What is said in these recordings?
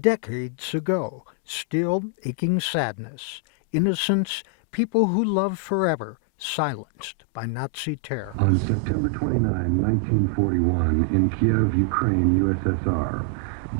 Decades ago, still aching sadness, innocence, people who loved forever, silenced by Nazi terror. On September 29, 1941, in Kiev, Ukraine, USSR,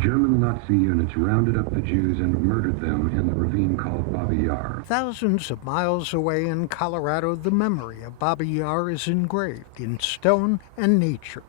German Nazi units rounded up the Jews and murdered them in the ravine called Babi Yar. Thousands of miles away in Colorado, the memory of Babi Yar is engraved in stone and nature.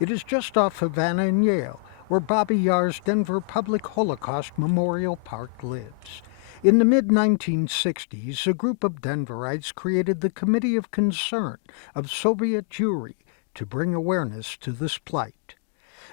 It is just off Havana and Yale, where Babi Yar's Denver Public Holocaust Memorial Park lives. In the mid-1960s, a group of Denverites created the Committee of Concern of Soviet Jewry to bring awareness to this plight.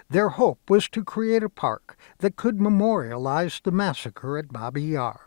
Their hope was to create a park that could memorialize the massacre at Babi Yar.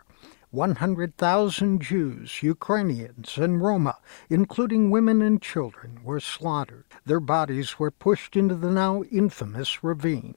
100,000 Jews, Ukrainians, and Roma, including women and children, were slaughtered. Their bodies were pushed into the now infamous ravine.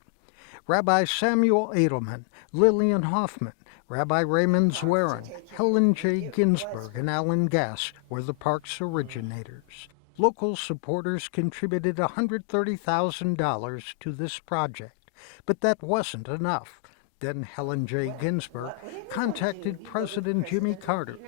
Rabbi Samuel Edelman, Lillian Hoffman, Rabbi Raymond Zwerin, Helen J. Ginsberg, and Alan Gass were the park's originators. Local supporters contributed $130,000 to this project, but that wasn't enough. Then Helen J. Ginsberg contacted President Jimmy Carter.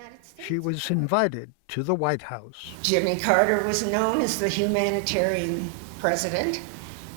She was invited to the White House. Jimmy Carter was known as the humanitarian president.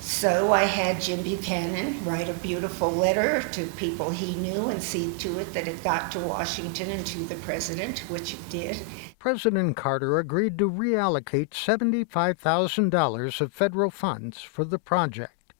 So I had Jim Buchanan write a beautiful letter to people he knew and see to it that it got to Washington and to the president, which it did. President Carter agreed to reallocate $75,000 of federal funds for the project.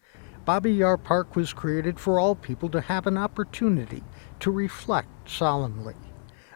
Babi Yar Park was created for all people to have an opportunity to reflect solemnly.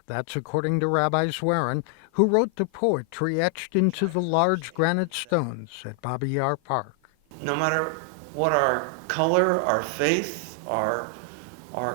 That's according to Rabbi Zwerin, who wrote the poetry etched into the large granite stones at Babi Yar Park. No matter what our color, our faith, our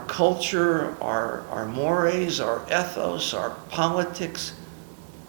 culture, our mores, our ethos, our politics,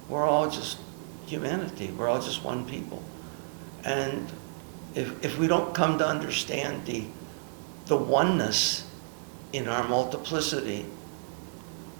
we're all just humanity. We're all just one people. And if we don't come to understand the oneness in our multiplicity,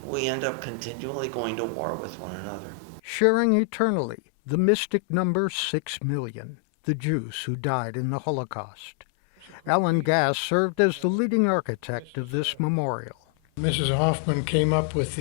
we end up continually going to war with one another. Sharing eternally the mystic number 6 million. The Jews who died in the Holocaust. Alan Gass served as the leading architect of this memorial. Mrs. Hoffman came up with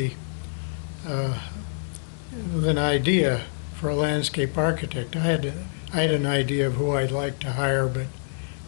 an idea for a landscape architect. I had an idea of who I'd like to hire, but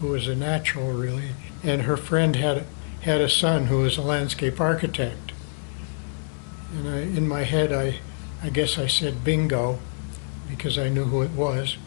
who was a natural, really. And her friend had a son who was a landscape architect. And in my head, I guess I said bingo, because I knew who it was.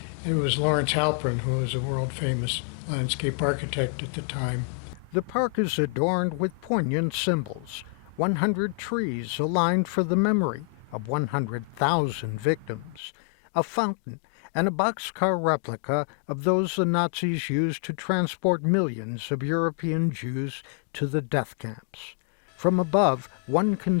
It was Lawrence Halprin, who was a world-famous landscape architect at the time. The park is adorned with poignant symbols, 100 trees aligned for the memory of 100,000 victims, a fountain, and a boxcar replica of those the Nazis used to transport millions of European Jews to the death camps. From above, one can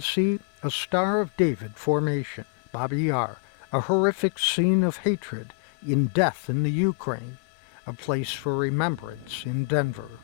see a Star of David formation, Babi Yar, a horrific scene of hatred in death in the Ukraine, a place for remembrance in Denver.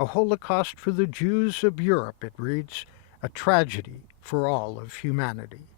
A Holocaust for the Jews of Europe, it reads, a tragedy for all of humanity.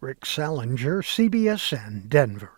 Rick Salinger, CBSN, Denver.